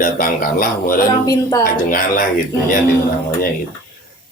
didatangkanlah orang pintar. ajengan lah gitu ya di namanya gitu.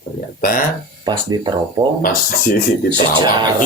Ternyata pas diteropong, pas diterawang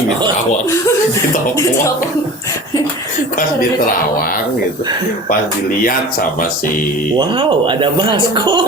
pas diterawang gitu, pas dilihat sama si wow, ada baskom.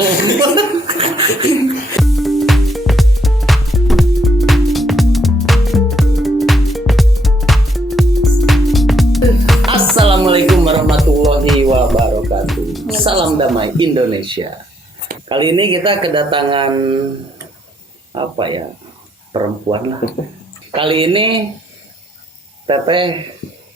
Assalamualaikum warahmatullahi wabarakatuh. Salam damai Indonesia. Kali ini kita kedatangan apa ya, perempuan lah. Kali ini Teteh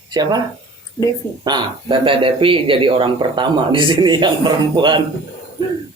siapa? Devi. Nah, Teteh Devi jadi orang pertama di sini yang perempuan.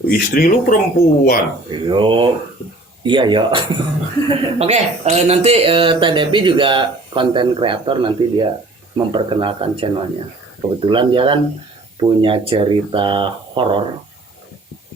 istri lu perempuan. Iya ya. Oke, nanti Teh Devi juga konten kreator, nanti dia memperkenalkan channelnya. Kebetulan dia kan punya cerita horor.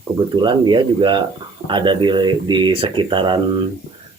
Kebetulan dia juga ada di sekitaran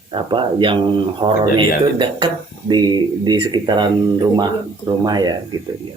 apa yang horornya itu deket di sekitaran rumah ya gitu ya.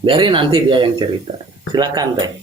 Dari nanti dia yang cerita. Silakan Teh.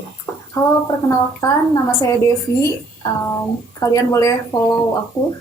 Halo, perkenalkan nama saya Devi. Kalian boleh follow aku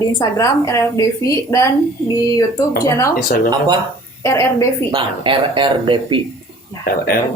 di Instagram @rrdevi dan di YouTube channel Instagram Apa? @rrdevi. Nah, RRDevi.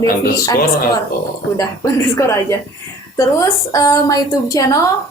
Devi underscore. Udah underscore aja. Terus my YouTube channel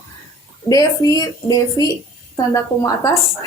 Devi tanda koma atas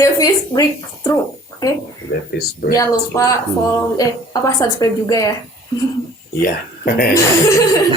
Devi's Breakthrough. Oke. Jangan lupa follow subscribe juga ya. Iya.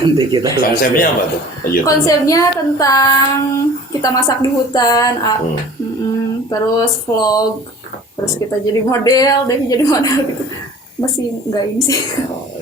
Nanti kita Konsepnya apa tuh? Konsepnya tentang kita masak di hutan, terus vlog, terus kita jadi model, Devi jadi model gitu. Masih enggak ini sih.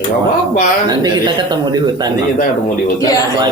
Gak apa-apa. Nanti kita ketemu di hutan. Iya.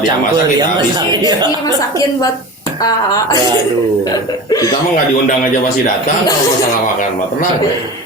Dia masak kita habisin. Devi masakin buat Waduh. Kita mah nggak diundang aja pasti datang. Kalau masalah makan mah tenang.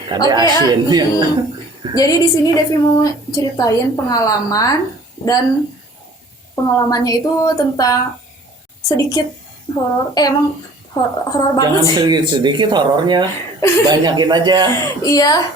Ada asin. Jadi di sini Devi mau ceritain pengalaman, dan pengalamannya itu tentang sedikit horor. Emang horor banget. Jangan sedikit horornya, banyakin aja. Iya.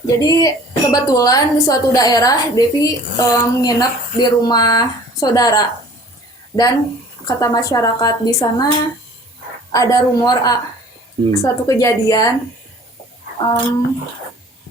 Jadi kebetulan di suatu daerah Devi menginap di rumah saudara, dan kata masyarakat di sana ada rumor suatu kejadian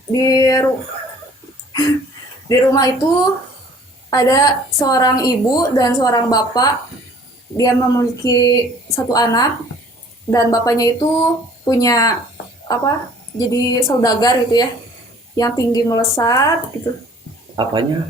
di rumah itu ada seorang ibu dan seorang bapak. Dia memiliki satu anak, dan bapaknya itu punya jadi saudagar gitu ya, yang tinggi melesat gitu. Apanya?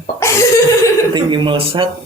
Tinggi melesat.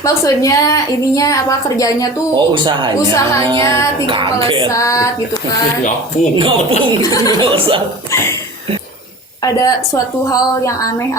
Maksudnya ininya kerjanya tuh usahanya tinggi melesat gitu kan. Ngapung tinggi melesat. Ada suatu hal yang aneh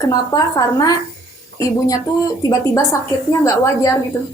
Kenapa? Karena ibunya tuh tiba-tiba sakitnya nggak wajar gitu.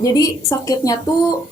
Jadi sakitnya tuh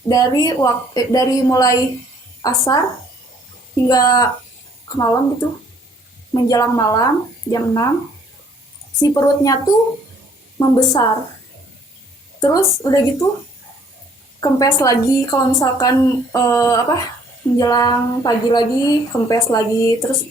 dari mulai asar hingga ke malam gitu, menjelang malam jam 6 si perutnya tuh membesar. Terus udah gitu kempes lagi, kalau misalkan menjelang pagi lagi kempes lagi, terus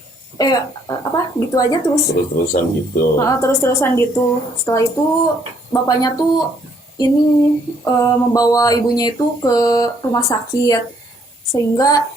gitu aja terus-terusan gitu. Terus-terusan gitu. Setelah itu bapaknya tuh membawa ibunya itu ke rumah sakit, sehingga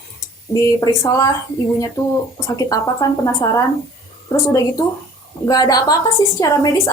diperiksalah ibunya tuh sakit apa kan, penasaran. Terus udah gitu nggak ada apa-apa sih secara medis,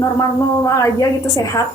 normal aja gitu, sehat.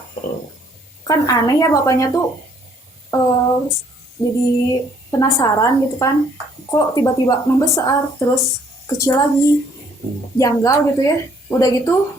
Kan aneh ya, bapaknya tuh jadi penasaran gitu kan, kok tiba-tiba membesar terus kecil lagi, janggal gitu ya. Udah gitu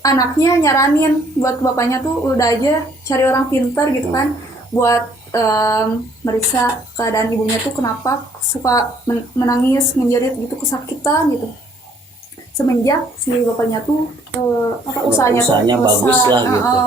anaknya nyaranin buat bapaknya tuh udah aja cari orang pintar gitu kan, buat meriksa keadaan ibunya tuh kenapa suka menangis, menjerit gitu, kesakitan gitu. Semenjak si bapaknya tuh usahanya bagus lah gitu.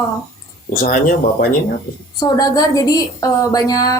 Usahanya bapaknya ini apa? Saudagar, jadi banyak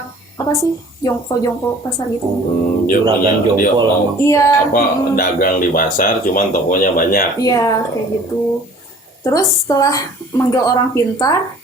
jongko pasar gitu. Juragan jongko lah. Iya. Dagang di pasar, cuman tokonya banyak. Iya, kayak gitu. Terus setelah manggil orang pintar,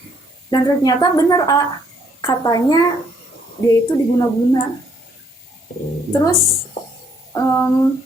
dan ternyata bener katanya dia itu diguna-guna. Terus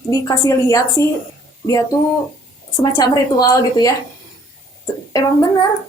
dikasih lihat sih dia tuh semacam ritual gitu ya. Emang bener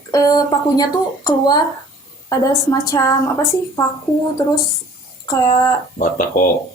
pakunya tuh keluar ada semacam apa sih paku terus kayak Batakok.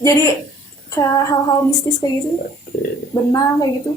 jadi kayak hal-hal mistis kayak gitu. Oke. Benang kayak gitu.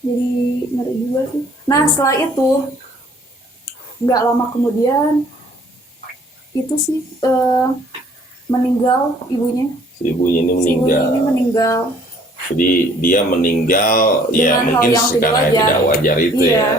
Jadi ngeri juga sih. Nah setelah itu nggak lama kemudian itu sih meninggal ibunya. Si ibunya ini Si ibunya meninggal. ini meninggal. Jadi dia meninggal ya Dengan mungkin hal yang tidak karena wajar. tidak wajar itu Iya. ya.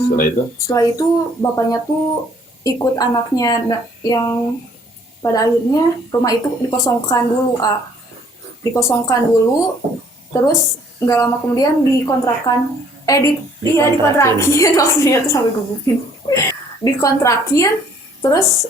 Setelah itu Setelah itu bapaknya tuh ikut anaknya yang pada akhirnya rumah itu dikosongkan dulu, dikosongkan dulu, terus nggak lama kemudian dikontrakan, dikontrakin maksudnya tuh sampai gugupin, dikontrakin, terus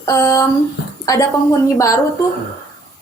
ada penghuni baru tuh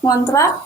ngontrak,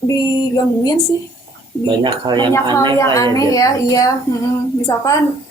digangguin sih. Banyak hal yang aneh lah ya, aneh ya, iya. Misalkan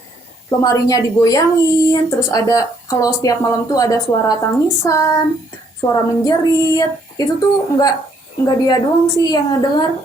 lemarinya digoyangin, terus ada kalau setiap malam tuh ada suara tangisan, suara menjerit. Itu tuh nggak dia doang sih yang ngedengar,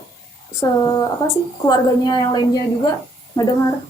keluarganya yang lainnya juga ngedengar.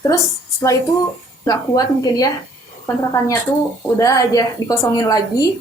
Terus setelah itu nggak kuat mungkin ya, kontrakannya tuh udah aja dikosongin lagi.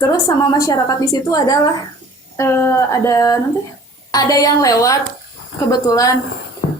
Terus sama masyarakat di situ adalah ada yang lewat, kebetulan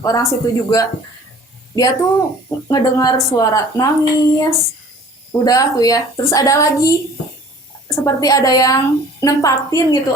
orang situ juga, dia tuh ngedengar suara nangis, udah tuh ya, terus ada lagi seperti ada yang nempatin gitu,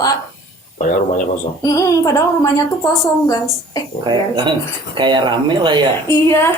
padahal rumahnya kosong. padahal rumahnya tuh kosong guys, kayak rame lah ya. iya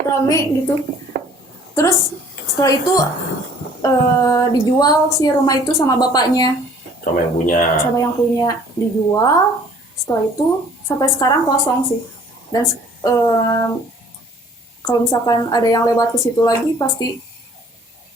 rame gitu. Terus setelah itu dijual si rumah itu sama bapaknya, Sama yang punya. dijual. Setelah itu sampai sekarang kosong sih. Dan kalau misalkan ada yang lewat ke situ lagi pasti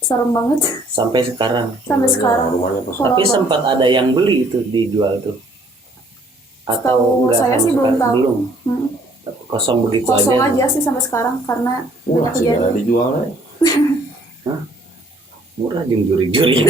serem banget. Sampai sekarang. Sampai sekarang. Rumahnya kosong. Tapi sempat ada yang beli itu dijual tuh. Atau Setahu enggak saya sama sih belum sekali? tahu. Belum. Kosong begitu Kosong aja. aja sih sampai sekarang karena Wah, banyak segala kejadian. dijual ya. Hah? Murah jeung juri-juri.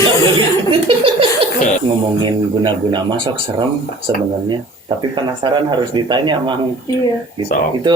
Ngomongin guna-guna masuk serem sebenarnya. Tapi penasaran harus ditanya, Mang. Iya. Gitu. So. Itu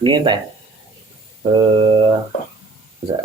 ini teh.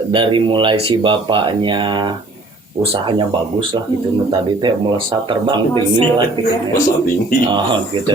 Dari mulai si bapaknya usahanya bagus lah gitu, tadi teh melesat terbang tinggi lah gitu. iya. Melesat tinggi. Oh gitu.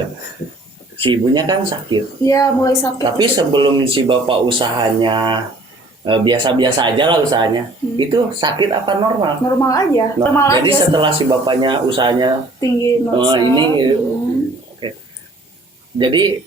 Si ibunya kan sakit. Iya mulai sakit. Tapi sebelum si bapak usahanya biasa-biasa aja lah usahanya, itu sakit apa normal? normal aja. Normal Jadi aja sih. setelah si bapaknya usahanya Tinggi melesat. Oke. Jadi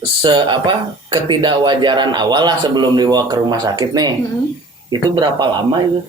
ketidakwajaran awal lah sebelum dibawa ke rumah sakit nih. Itu berapa lama itu?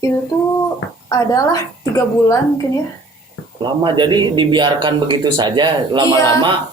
Itu tuh adalah 3 bulan mungkin ya. Lama, jadi dibiarkan begitu saja lama-lama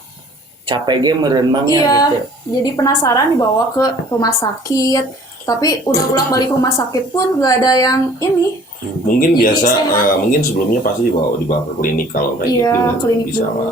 capek ge merenangnya Iya, gitu. jadi penasaran dibawa ke rumah sakit. Tapi udah pulang balik rumah sakit pun nggak ada yang ini. Mungkin Jadi biasa, sehat. mungkin sebelumnya pasti dibawa ke klinik kalau kayak Iya, gitu klinik bisa dulu. lah.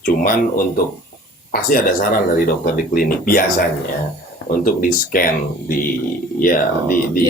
Cuman untuk pasti ada saran dari dokter di klinik biasanya untuk di scan di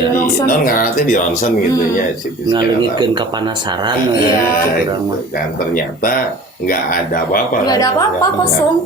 ronsen. non ngarate di ronsen gitu ya CT scan Ngalungikeun kepanasaran Iya. gitu. Kan ternyata nggak ada apa-apa. Nggak ada kan? apa-apa, Nggak- kosong.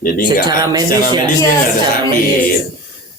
Jadi Secara medis ya? secara medis dia Iya, nggak ada secara sakit. medis.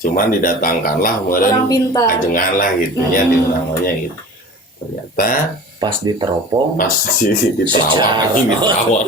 Cuman didatangkanlah kemudian Orang pintar. ajengan lah gitu ya di namanya gitu. Ternyata pas diteropong pas diterawang diterawang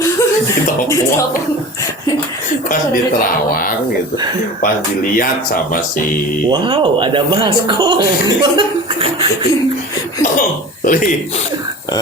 pas diterawang gitu, pas dilihat sama si wow, ada baskom.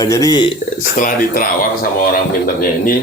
jadi setelah diterawang sama orang pinternya ini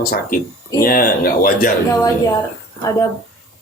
sakitnya nggak wajar Nggak gitu. wajar. Ada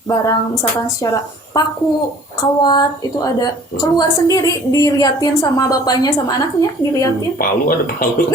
barang misalkan secara paku, kawat itu ada keluar sendiri, diliatin sama bapaknya sama anaknya, diliatin. Palu ada palu.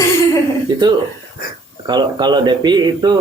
Itu kalau Depi itu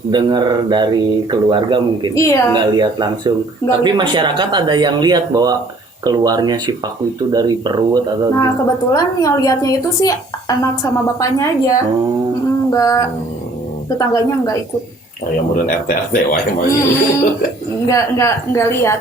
dengar dari keluarga mungkin, Iya. nggak lihat langsung. Nggak Tapi lihat masyarakat ada yang lihat bahwa keluarnya si paku itu dari perut atau Nah kebetulan yang liatnya itu sih anak sama bapaknya aja, nggak tetangganya nggak ikut, Oh yang kemudian RT wah emang gitu. nggak lihat.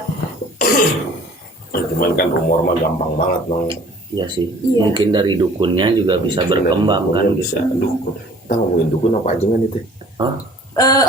Cuman kan rumor mah gampang banget dong. Iya sih. Iya. Mungkin dari dukunnya juga bisa berkembang kan bisa. bisa. Dukun. Kita ngomongin dukun apa aja kan itu? Hah?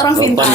Orang pintar.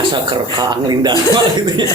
Asal kerka angling dama gitu ya.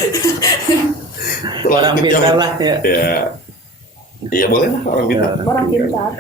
Orang pintar lah ya. Ya. Iya boleh lah orang pintar. Orang pintar.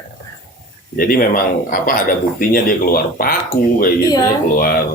Jadi memang ada buktinya dia keluar paku kayak gitu Iya. ya, keluar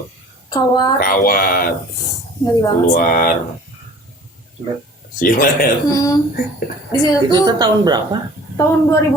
Kawat. kawat, Ngeri banget sih. keluar silet. Di situ Itu tuh tuh tahun berapa? tahun 2018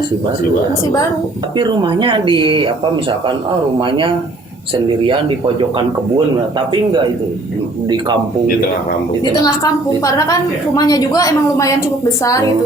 sih. Masih baru. Masih baru. Tapi rumahnya di misalkan rumahnya sendirian di pojokan kebun, tapi enggak itu di kampung. Di tengah kampung. Di tengah kampung karena kan rumahnya juga emang lumayan cukup besar gitu.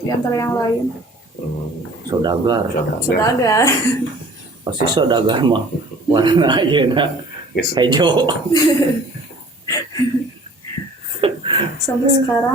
Di antara yang lain. Saudagar. Saudagar. Pasti saudagar mah warna ayeuna hijau. Sampai sekarang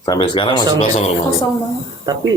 Sampai sekarang masih kosong rumah. kosong banget. Tapi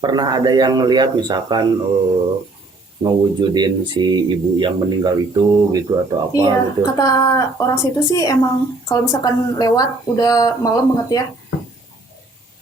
pernah ada yang ngelihat misalkan ngewujudin si ibu yang meninggal itu gitu atau apa Iya, gitu. kata orang situ sih emang kalau misalkan lewat udah malam banget ya.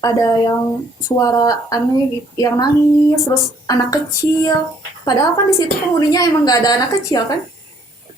Ada yang suara aneh gitu, yang nangis, terus anak kecil. Padahal kan di situ penghuninya emang nggak ada anak kecil kan?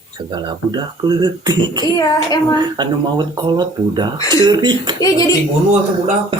Segala budak leutik. Iya, emang. Anu maut kolot budak ceurik. Iya jadi Dibunuh atau budak?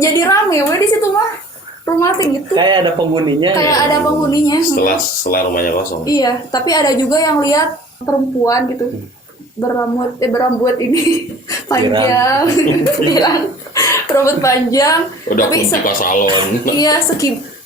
jadi rame we di situ mah. Rumah teh gitu. Kayak ada penghuninya. Kayak ya. ada penghuninya. Setelah rumahnya kosong. Iya, tapi ada juga yang lihat perempuan gitu. Berambut ini panjang. Pirang. Rambut panjang. Udah tapi kunci pas salon. iya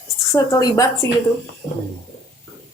sekelibat sih gitu.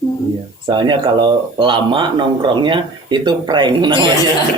Iya. Soalnya kalau lama nongkrongnya itu prank namanya.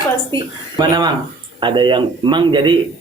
Pasti. Mana Mang? Ada yang Mang jadi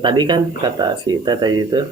tadi kan kata si Tata itu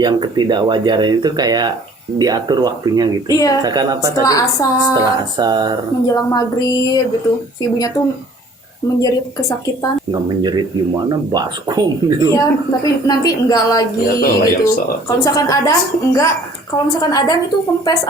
yang ketidakwajaran itu kayak diatur waktunya gitu. Iya. Misalkan apa Setelah tadi? asar. Setelah asar. Menjelang maghrib gitu. Si ibunya tuh menjerit kesakitan. Nggak menjerit gimana baskom gitu. Iya, tapi nanti enggak lagi Iya, tuh, gitu. yang salah. Kalau misalkan adan, enggak. Kalau misalkan adan itu kempes,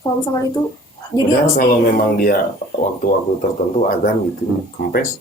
Kalau misalkan itu jadi Padahal harus kalau memang dia waktu-waktu tertentu adzan gitu, kempes,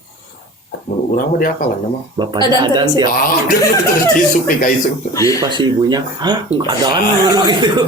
menurut orang mah dia akalan nama. Bapaknya Adan adan terus tiap Terus disupik kayak isu. jadi pasti ibunya, hah adan gitu.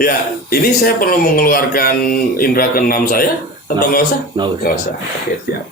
Ya, ini saya perlu mengeluarkan indera keenam saya atau nggak usah? Nggak usah. Oke, siap.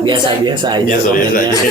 Biasa-biasa aja. Biasa-biasa komennya. aja.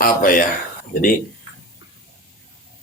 Apa ya? Jadi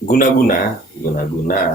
guna-guna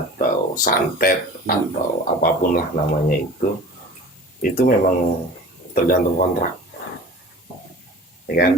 atau santet atau apapun lah namanya itu memang tergantung kontrak, ya kan?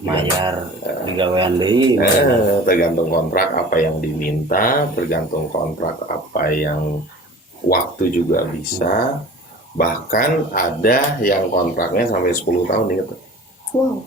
Mayar digawean deui. Tergantung kontrak apa yang diminta, tergantung kontrak apa yang waktu juga bisa. Bahkan ada yang kontraknya sampai 10 tahun ingat. wow.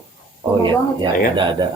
Oh lama iya, banget. ya, Ya, ada.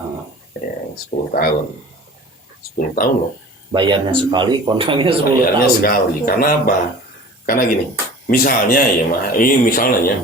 Yang 10 tahun. 10 tahun loh. Bayarnya sekali, kontraknya 10 Bayarnya tahun. sekali. Karena apa? Karena gini, misalnya ya, ini misalnya ya,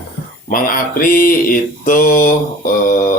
Mang Akri itu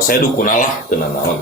saya dukun Allah tenan-tenan.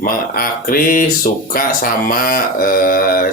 Mang Akri suka sama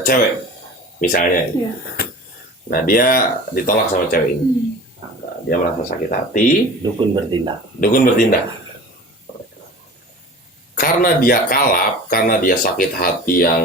cewek, misalnya. Iya. Nah dia ditolak sama cewek ini. Nah, dia merasa sakit hati, Dukun bertindak. dukun bertindak. Karena dia kalap, karena dia sakit hati yang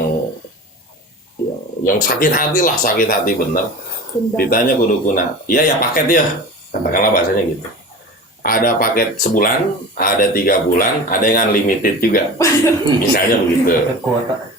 sakit hati lah, sakit hati bener. Tindak. Ditanya ke dukuna, ya paket ya, katakanlah bahasanya gitu. Ada paket sebulan, ada 3 bulan, ada yang unlimited juga, misalnya begitu.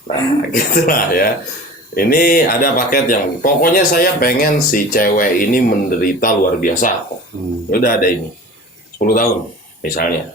Nah, gitulah ya. Ini ada paket yang pokoknya saya pengen si cewek ini menderita luar biasa. Ya udah ada ini 10 tahun misalnya.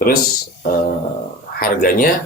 Terus harga yang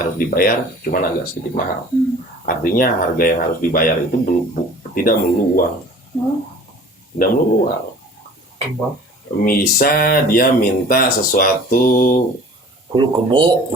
harus dibayar cuman agak sedikit mahal. Artinya harga yang harus dibayar itu tidak melulu uang. Tidak melulu uang. Bisa dia minta sesuatu hulu kebo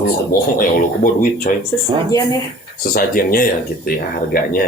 duit coy. Sesajian ya. Sesajennya ya gitu ya harganya.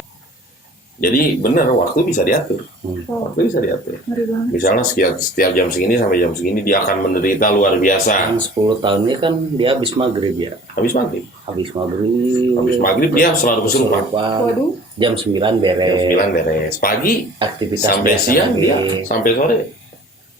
Jadi benar waktu bisa diatur. Waktu bisa diatur. Ngeri banget. Misalnya setiap jam segini sampai jam segini dia akan menderita luar biasa. Yang 10 tahun ini kan dia habis maghrib ya. Habis maghrib. Habis maghrib. Habis maghrib dia selalu kesurupan. Waduh. Jam 9 beres. Jam 9 beres. Pagi Aktivitas sampai biasa siang lagi. dia sampai sore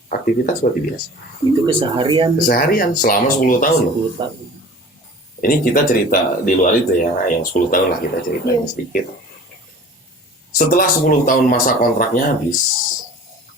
aktivitas seperti biasa. Itu keseharian. Seharian selama 10 tahun loh. 10 tahun. Ini kita cerita di luar itu ya, yang 10 tahun lah kita ceritain sedikit. Setelah 10 tahun masa kontraknya habis,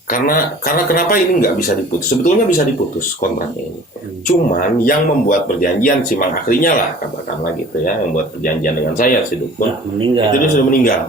karena kenapa ini nggak bisa diputus? Sebetulnya bisa diputus kontraknya ini. Cuman yang membuat perjanjian si Mang Akhrinya lah, katakanlah gitu ya, yang membuat perjanjian dengan saya si Dukun, Meninggal. itu dia sudah meninggal.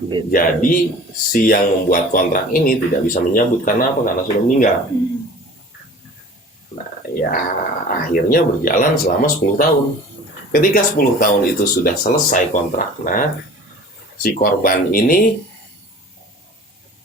Gitu. Jadi si yang membuat kontrak ini tidak bisa menyambut karena apa? Karena sudah meninggal. Nah, ya akhirnya berjalan selama 10 tahun. Ketika 10 tahun itu sudah selesai kontraknya, si korban ini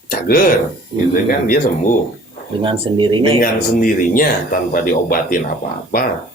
cager, gitu kan, dia sembuh Dengan sendirinya. dengan sendirinya tanpa diobatin apa-apa.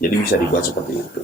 Jadi bisa dibuat seperti itu.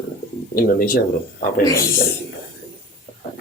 Indonesia bro, apa yang bisa kita?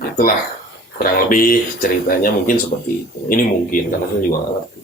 Itulah kurang lebih ceritanya mungkin seperti itu. Ini mungkin karena saya juga nggak ngerti.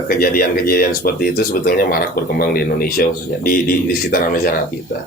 Kejadian-kejadian seperti itu sebetulnya marak berkembang di Indonesia khususnya di sekitaran masyarakat kita.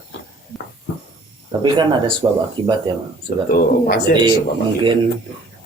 Tapi kan ada sebab akibat ya, Mang. Betul, pasti ada Jadi sebab akibat. mungkin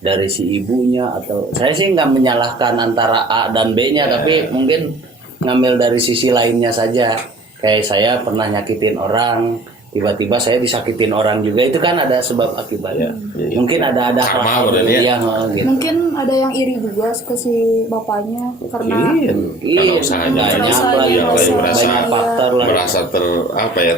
dari si ibunya atau saya sih nggak menyalahkan antara A dan B-nya, tapi mungkin ngambil dari sisi lainnya saja. Kayak saya pernah nyakitin orang, tiba-tiba saya disakitin orang juga, itu kan ada sebab akibatnya. Jadi, Mungkin ada karma hal bener ya. yang gitu. Mungkin ada yang iri juga ke si bapaknya karena Karena usahanya banyak Karena lah, usahanya yang merasa- banyak faktor lah. merasa terjatuhkan,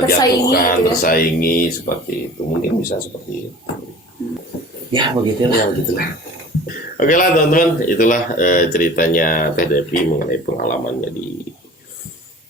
Tersaingi gitu ya. tersaingi seperti itu. Mungkin bisa seperti itu. Ya begitulah. Oke lah teman-teman, itulah ceritanya Teh Devi mengenai pengalamannya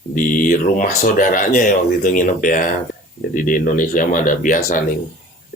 di rumah saudaranya ya waktu itu nginep ya. Jadi di Indonesia mah ada biasa nih,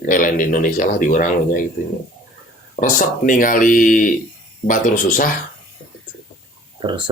lain di Indonesia lah di orangnya gitu. Resep ningali batur susah,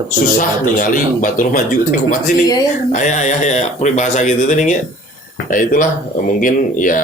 susah ningali batur maju teh kumaha sih nih. Iya, iya, Ayah peribahasa gitu tuh nih. Nah itulah mungkin ya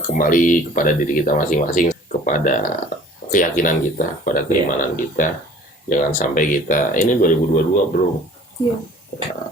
kembali kepada diri kita masing-masing, kepada keyakinan kita, kepada keimanan kita. Jangan sampai kita ini 2022 bro. iya.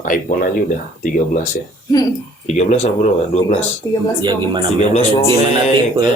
iPhone aja udah 13 ya. 13 apa bro? 12. 13 Ya Pro gimana 13 Max. Gimana tipe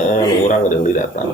orang udah beli datang.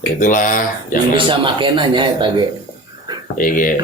Itulah yang jangan bisa makenanya ya tage. iya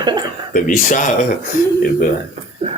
itu bisa gitu.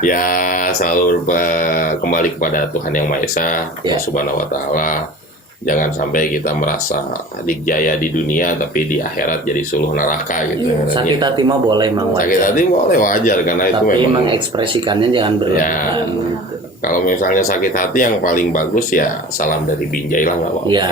Ya selalu kembali kepada Tuhan Yang Maha Esa, Ya. Subhanahu wa taala. Jangan sampai kita merasa dikjaya di dunia tapi di akhirat jadi suluh neraka gitu. Sakit hati mah boleh Mang. Sakit hati boleh wajar karena itu Tapi memang mengekspresikannya jangan ya. berlebihan. Kalau misalnya sakit hati yang paling bagus ya salam dari Binjai lah nggak apa-apa. Ya.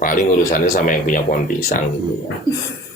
Paling urusannya sama yang punya pohon pisang gitu ya.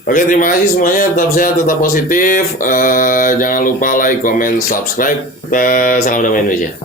Oke, terima kasih semuanya. Tetap sehat, tetap positif. Jangan lupa like, comment, subscribe. Salam damai Indonesia.